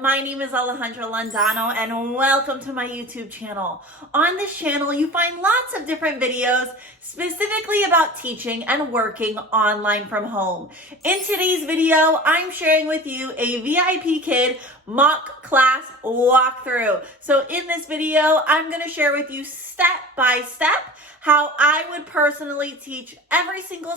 my name is Alejandra Landano and welcome to my YouTube channel. On this channel, you find lots of different videos specifically about teaching and working online from home. In today's video, I'm sharing with you a VIPKid mock class walkthrough. So in this video, I'm going to share with you step by step how I would personally teach every single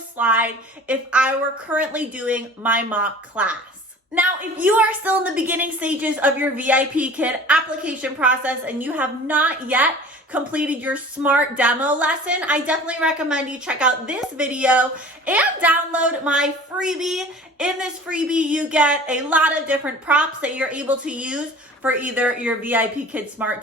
slide if I were currently doing my mock class. Now, if you are still in the beginning stages of your VIPKid application process and you have not yet completed your SMART demo lesson, I definitely recommend you check out this video and download my freebie. In this freebie, you get a lot of different props that you're able to use for either your VIPKid SMART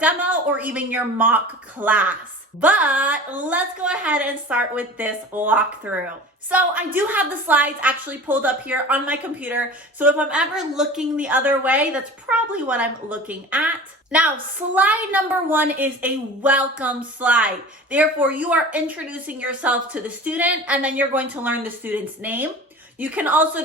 demo or even your mock class. But let's go ahead and start with this walkthrough. So I do have the slides actually pulled up here on my computer. So if I'm ever looking the other way, that's probably what I'm looking at. Now, slide number 1 is a welcome slide. Therefore, you are introducing yourself to the student and then you're going to learn the student's name. You can also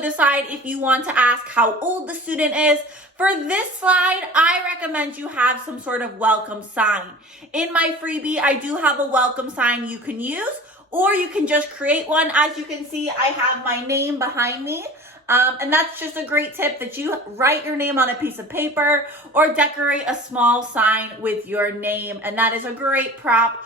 decide if you want to ask how old the student is. For this slide, I recommend you have some sort of welcome sign. In my freebie, I do have a welcome sign you can use, or you can just create one. As you can see, I have my name behind me. And that's just a great tip that you write your name on a piece of paper or decorate a small sign with your name. And that is a great prop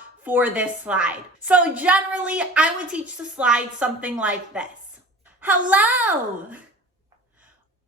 for this slide. So generally, I would teach the slide something like this. Hello,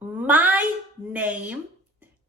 my name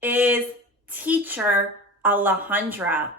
is Teacher Alejandra.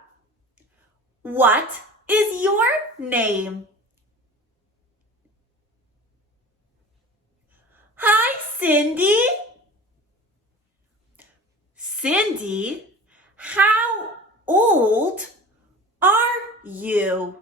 What is your name? Hi, Cindy. Cindy, how old are you?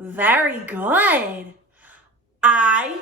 Very good. I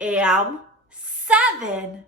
am 7.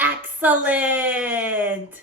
Excellent.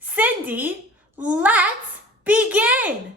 Cindy, let's begin.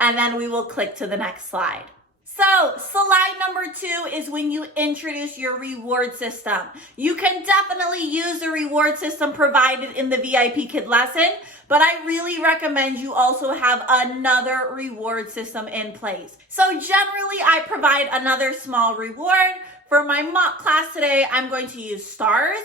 And then we will click to the next slide. So slide number 2 is when you introduce your reward system. You can definitely use the reward system provided in the VIPKid lesson, but I really recommend you also have another reward system in place. So generally, I provide another small reward. For my mock class today, I'm going to use stars.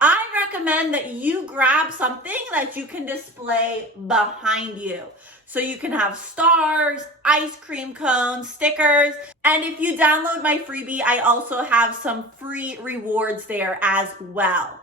I recommend that you grab something that you can display behind you. So you can have stars, ice cream cones, stickers. And if you download my freebie, I also have some free rewards there as well.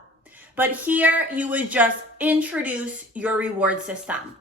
But here you would just introduce your reward system.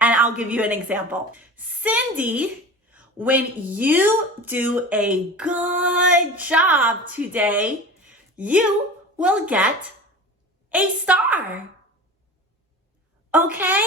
And I'll give you an example. Cindy, when you do a good job today, you will get a star. Okay?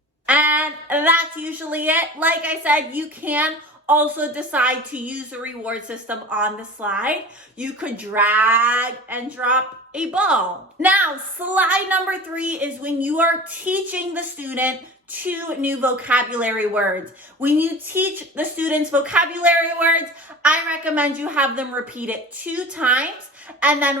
And that's usually it. Like I said, you can also decide to use the reward system on the slide. You could drag and drop a ball. Now, slide number 3 is when you are teaching the student 2 new vocabulary words. When you teach the students vocabulary words, I recommend you have them repeat it 2 times and then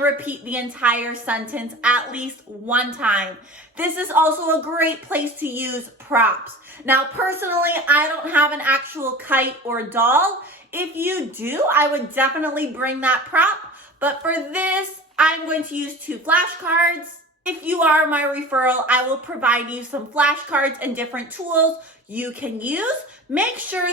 repeat the entire sentence at least 1 time. This is also a great place to use props. Now, personally, I don't have an actual kite or doll. If you do, I would definitely bring that prop. But for this, I'm going to use 2 flashcards. If you are my referral, I will provide you some flashcards and different tools you can use. Make sure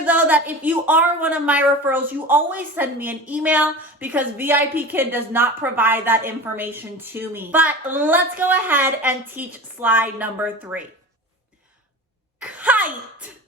though that if you are one of my referrals, you always send me an email because VIPKid does not provide that information to me. But let's go ahead and teach slide number 3. Kite.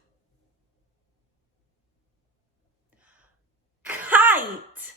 Kite.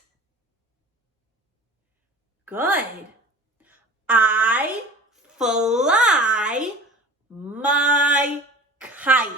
Good. I fly my kite.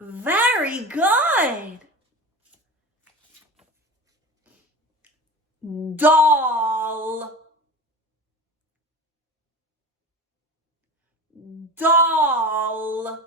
Very good. Doll. Doll.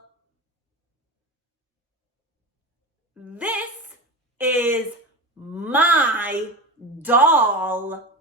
is my doll.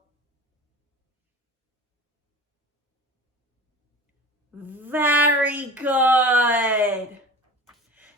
Very good.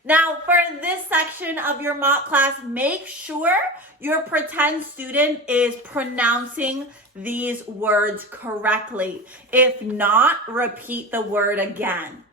Now, for this section of your mock class, make sure your pretend student is pronouncing these words correctly. If not, repeat the word again.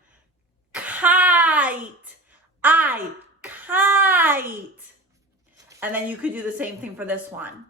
Kite. Kite. And then you could do the same thing for this one.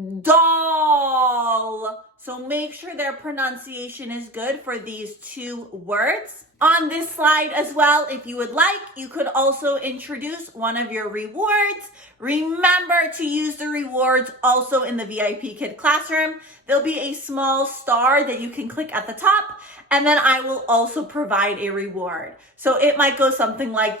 Doll. So make sure their pronunciation is good for these two words. On this slide as well, if you would like, you could also introduce one of your rewards. Remember to use the rewards also in the VIPKid classroom. There'll be a small star that you can click at the top, and then I will also provide a reward. So it might go something like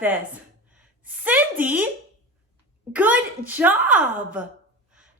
this. Cindy, good job.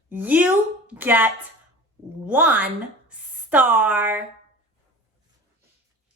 You get 1 star.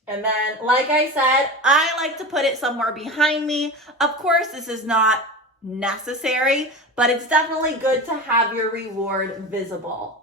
And then, like I said, I like to put it somewhere behind me. Of course, this is not necessary, but it's definitely good to have your reward visible.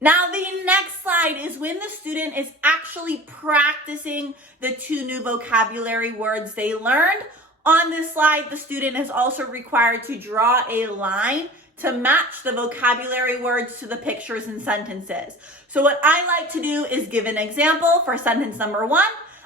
Now, the next slide is when the student is actually practicing the 2 new vocabulary words they learned. On this slide, the student is also required to draw a line to match the vocabulary words to the pictures and sentences. So what I like to do is give an example for sentence number 1.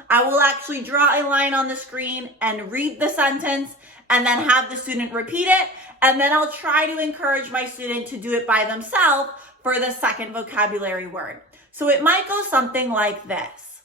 I will actually draw a line on the screen and read the sentence and then have the student repeat it. And then I'll try to encourage my student to do it by themselves for the second vocabulary word. So it might go something like this.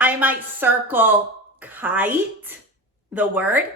I might circle kite, the word.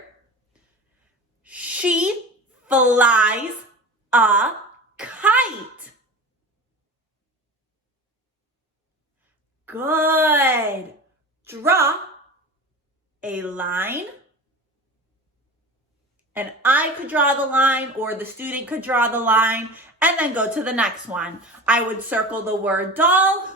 She flies a kite. Good. Draw a line. And I could draw the line, or the student could draw the line, and then go to the next one. I would circle the word doll.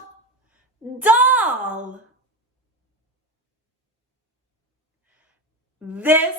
Doll. This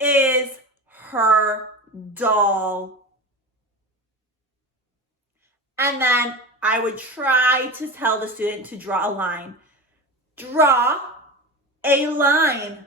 is her doll. And then I would try to tell the student to draw a line. Draw a line.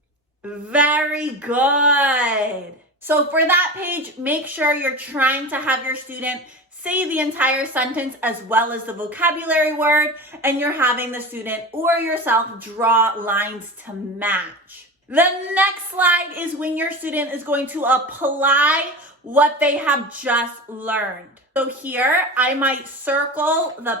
Very good. So for that page, make sure you're trying to have your student say the entire sentence as well as the vocabulary word, and you're having the student or yourself draw lines to match. The next slide is when your student is going to apply what they have just learned. So here, I might circle the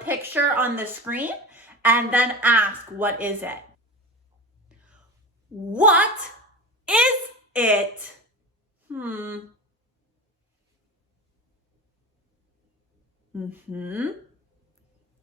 picture on the screen and then ask, what is it? What is it?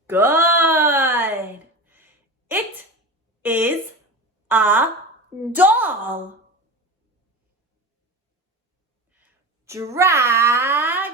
Good. It is a doll. Drag,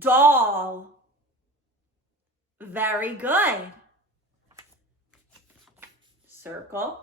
doll. Very good. Circle.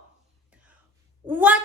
What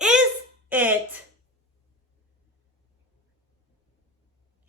is it?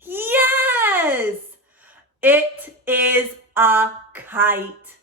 Yes, it is a kite.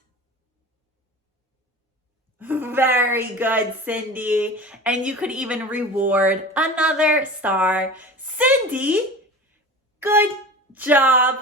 Very good, Cindy. And you could even reward another star. Cindy, good job.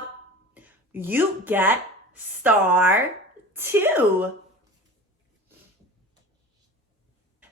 You get star 2.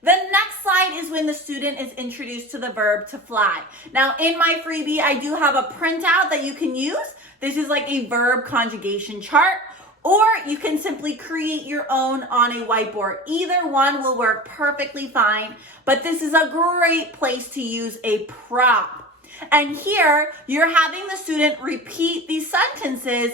The next slide is when the student is introduced to the verb to fly. Now, in my freebie, I do have a printout that you can use. This is like a verb conjugation chart, or you can simply create your own on a whiteboard. Either one will work perfectly fine, but this is a great place to use a prop. And here, you're having the student repeat these sentences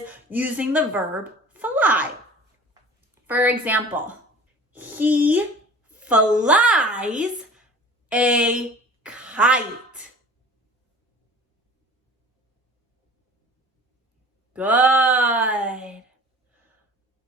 using the verb fly. For example, he flies a kite. Good.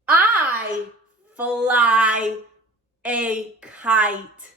I fly a kite.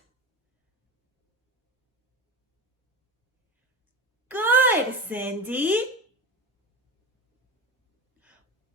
Good, Cindy.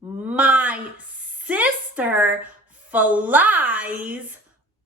My sister flies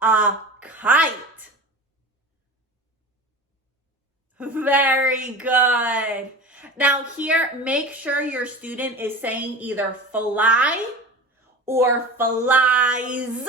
a kite. Very good. Now here, make sure your student is saying either fly or flies.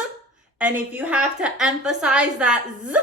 And if you have to emphasize that z,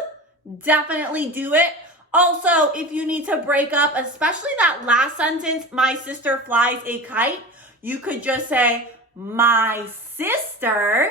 definitely do it. Also, if you need to break up, especially that last sentence, my sister flies a kite, you could just say, my sister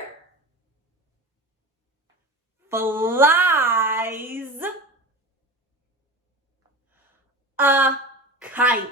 flies a kite.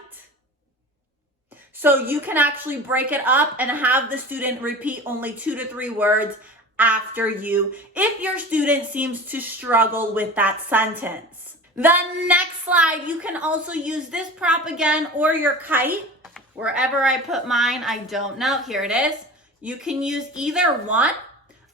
So you can actually break it up and have the student repeat only 2 to 3 words after you if your student seems to struggle with that sentence. The next slide, you can also use this prop again or your kite. Wherever I put mine, I don't know. Here it is. You can use either one.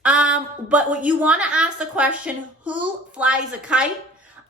But what you want to ask the question, who flies a kite?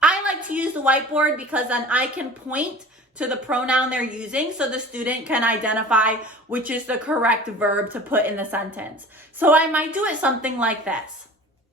I like to use the whiteboard because then I can point to the pronoun they're using so the student can identify which is the correct verb to put in the sentence. So I might do it something like this.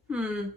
Who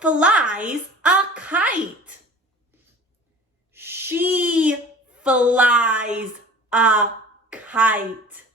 flies a kite? She flies a kite.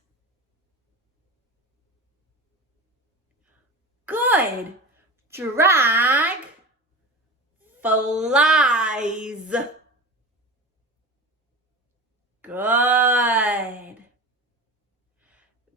Good. Drag flies. Good.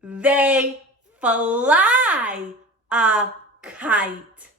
They fly a kite.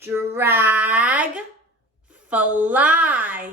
Drag, fly.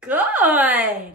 Good.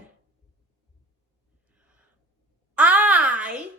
I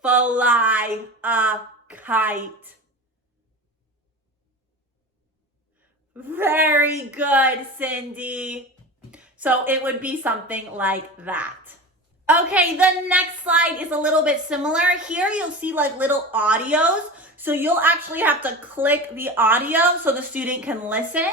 fly a kite. Very good, Cindy. So it would be something like that. Okay, the next slide is a little bit similar. Here you'll see like little audios. So you'll actually have to click the audio so the student can listen.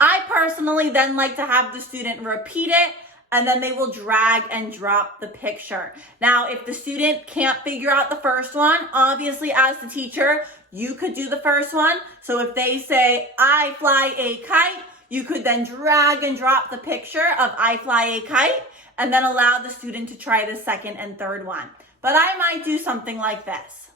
I personally then like to have the student repeat it and then they will drag and drop the picture. Now, if the student can't figure out the first one, obviously as the teacher, you could do the first one. So if they say, I fly a kite, you could then drag and drop the picture of I fly a kite and then allow the student to try the second and third one. But I might do something like this.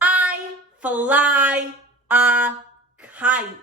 I fly a kite.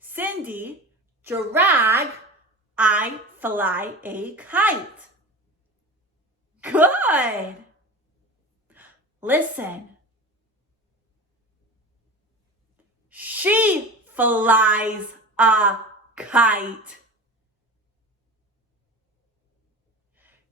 Cindy, drag, I fly a kite. Good. Listen. She flies a kite.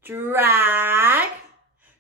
Drag,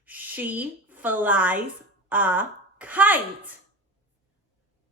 she flies a kite.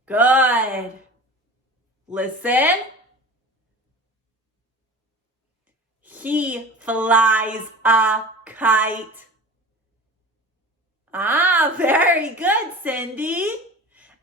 Good. Listen. He flies a kite. Ah, very good, Cindy.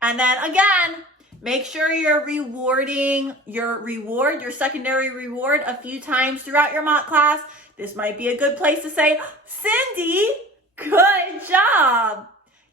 And then again, make sure you're rewarding your secondary reward a few times throughout your mock class. This might be a good place to say, Cindy, good job.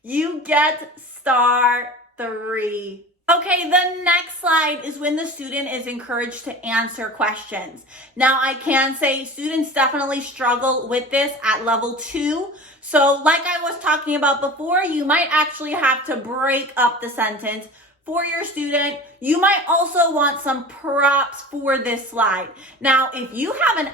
You get star 3. Okay, the next slide is when the student is encouraged to answer questions. Now, I can say students definitely struggle with this at level 2. So like I was talking about before, you might actually have to break up the sentence for your student. You might also want some props for this slide. Now, if you have an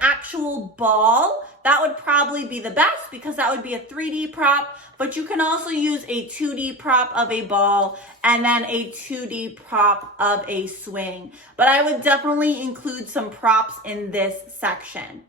actual ball, that would probably be the best because that would be a 3D prop, but you can also use a 2D prop of a ball and then a 2D prop of a swing. But I would definitely include some props in this section.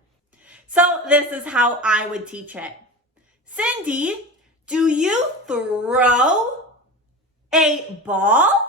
So this is how I would teach it. Cindy, do you throw a ball?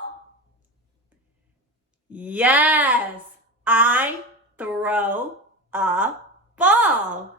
Yes, I throw a ball.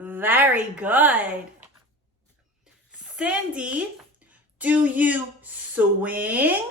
Very good. Cindy, do you swing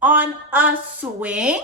on a swing?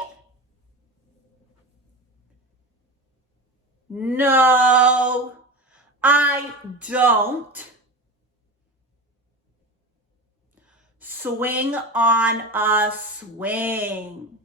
No, I don't swing on a swing.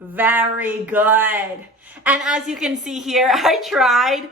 Very good. And as you can see here, I tried.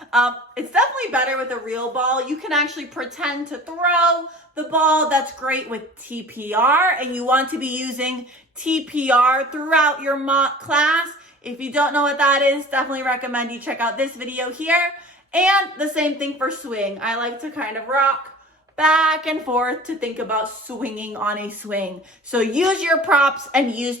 It's definitely better with a real ball. You can actually pretend to throw the ball. That's great with TPR, and you want to be using TPR throughout your mock class. If you don't know what that is, definitely recommend you check out this video here. And the same thing for swing. I like to kind of rock back and forth to think about swinging on a swing. So use your props and use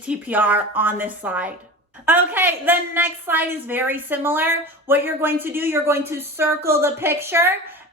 TPR on this slide. Okay, the next slide is very similar. What you're going to do, you're going to circle the picture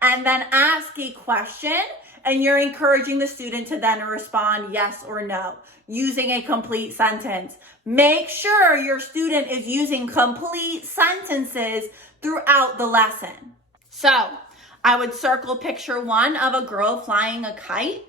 and then ask a question, and you're encouraging the student to then respond yes or no using a complete sentence. Make sure your student is using complete sentences throughout the lesson. So I would circle picture 1 of a girl flying a kite,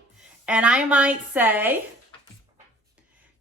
and I might say,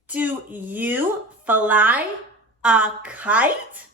do you fly a kite?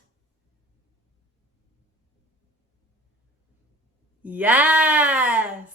Yes,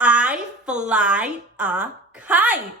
I fly a kite.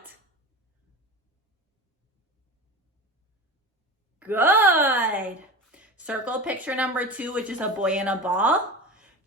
Good. Circle picture number 2, which is a boy and a ball.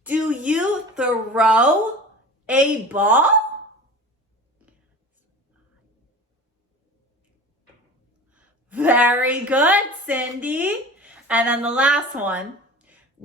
Do you throw a ball? Very good, Cindy. And then the last one.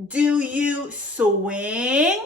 Do you swing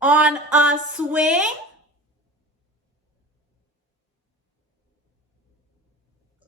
on a swing?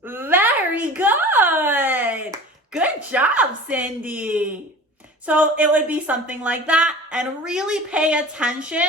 Very good. Good job, Cindy. So it would be something like that, and really pay attention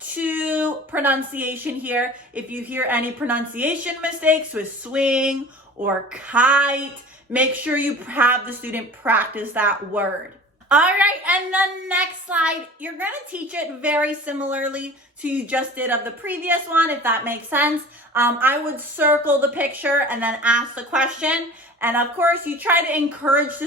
to pronunciation here. If you hear any pronunciation mistakes with swing or kite, make sure you have the student practice that word. All right, and the next slide, you're going to teach it very similarly to you just did of the previous one, if that makes sense. I would circle the picture and then ask the question. And of course, you try to encourage the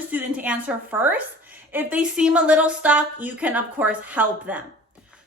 student to answer first. If they seem a little stuck, you can, of course, help them.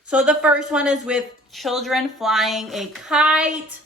So the first one is with children flying a kite.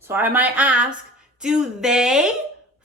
So I might ask, do they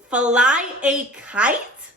fly a kite?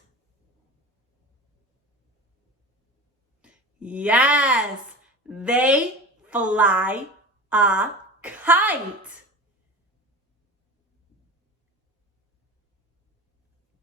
Yes, they fly a kite.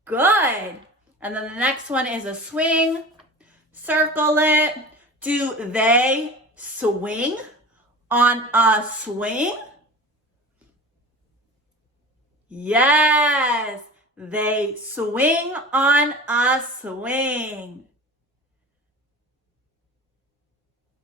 Good. And then the next one is a swing. Circle it. Do they swing on a swing? Yes, they swing on a swing.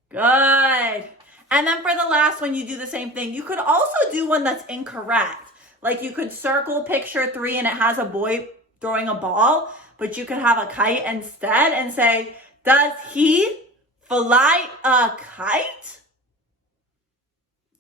Good. And then for the last one, you do the same thing. You could also do one that's incorrect. Like you could circle picture 3 and it has a boy throwing a ball, but you could have a kite instead and say, does he fly a kite?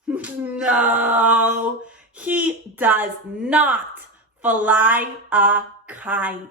No, he does not fly a kite.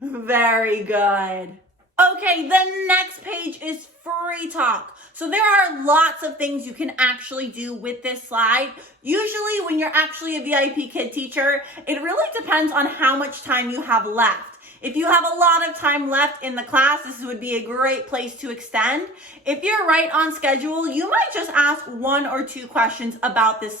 Very good. Okay, the next page is free talk. So there are lots of things you can actually do with this slide. Usually when you're actually a VIP Kid teacher, it really depends on how much time you have left. If you have a lot of time left in the class, this would be a great place to extend. If you're right on schedule, you might just ask 1 or 2 questions about this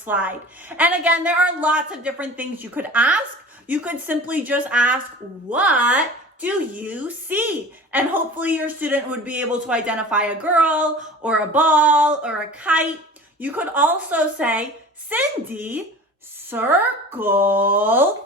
slide. And again, there are lots of different things you could ask. You could simply just ask, what do you see? And hopefully your student would be able to identify a girl or a ball or a kite. You could also say, Cindy circled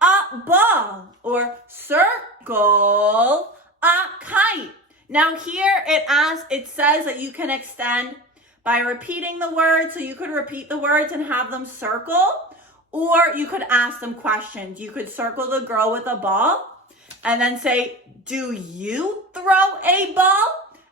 a ball or circle a kite. Now here it says that you can extend by repeating the words. So you could repeat the words and have them circle, Or you could ask them questions. You could circle the girl with a ball and then say, do you throw a ball?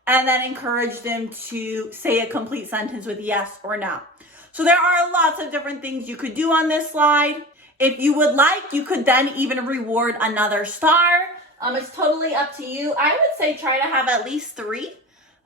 And then encourage them to say a complete sentence with yes or no. So there are lots of different things you could do on this slide. If you would like, you could then even reward another star. It's totally up to you. I would say try to have at least 3.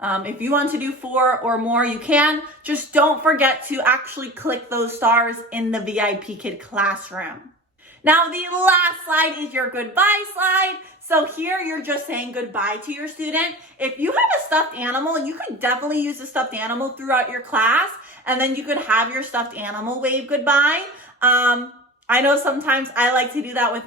If you want to do 4 or more, you can. Just don't forget to actually click those stars in the VIPKid classroom. Now, the last slide is your goodbye slide. So here you're just saying goodbye to your student. If you have a stuffed animal, you could definitely use a stuffed animal throughout your class, and then you could have your stuffed animal wave goodbye. I know sometimes I like to do that with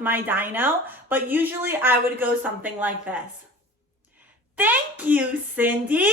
my dino, but usually I would go something like this. Thank you, Cindy.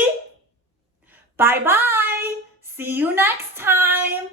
Bye-bye. See you next time.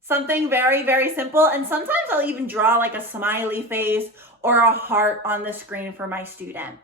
Something very, very simple. And sometimes I'll even draw like a smiley face or a heart on the screen for my student.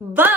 But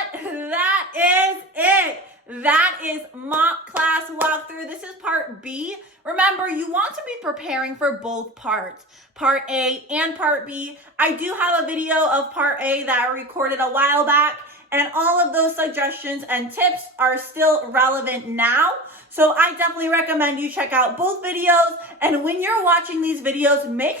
that is it. That is mock class walkthrough. This is part B. Remember, you want to be preparing for both parts, part A and part B. I do have a video of part A that I recorded a while back, and all of those suggestions and tips are still relevant now. So I definitely recommend you check out both videos. And when you're watching these videos, make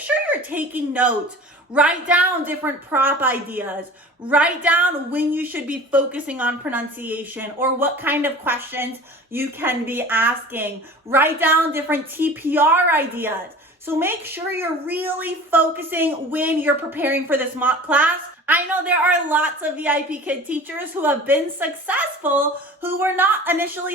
sure you're taking notes. Write down different prop ideas. Write down when you should be focusing on pronunciation or what kind of questions you can be asking. Write down different TPR ideas. So make sure you're really focusing when you're preparing for this mock class. I know there are lots of VIPKid teachers who have been successful who were not initially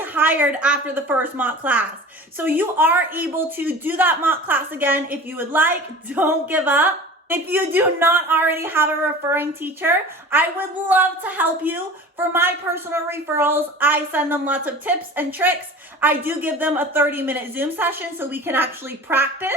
hired after the first mock class. So you are able to do that mock class again if you would like. Don't give up. If you do not already have a referring teacher, I would love to help you. For my personal referrals, I send them lots of tips and tricks. I do give them a 30-minute Zoom session so we can actually practice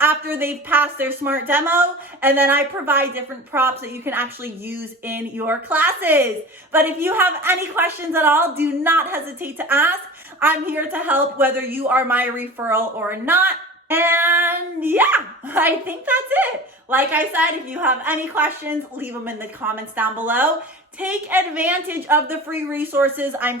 after they've passed their SMART demo. And then I provide different props that you can actually use in your classes. But if you have any questions at all, do not hesitate to ask. I'm here to help whether you are my referral or not. And yeah, I think that's it. Like I said, if you have any questions, leave them in the comments down below. Take advantage of the free resources I'm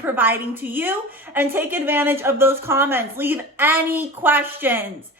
providing to you and take advantage of those comments. Leave any questions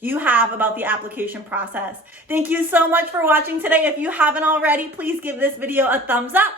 you have about the application process. Thank you so much for watching today. If you haven't already, please give this video a thumbs up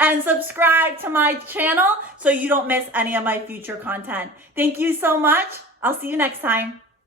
and subscribe to my channel so you don't miss any of my future content. Thank you so much. I'll see you next time.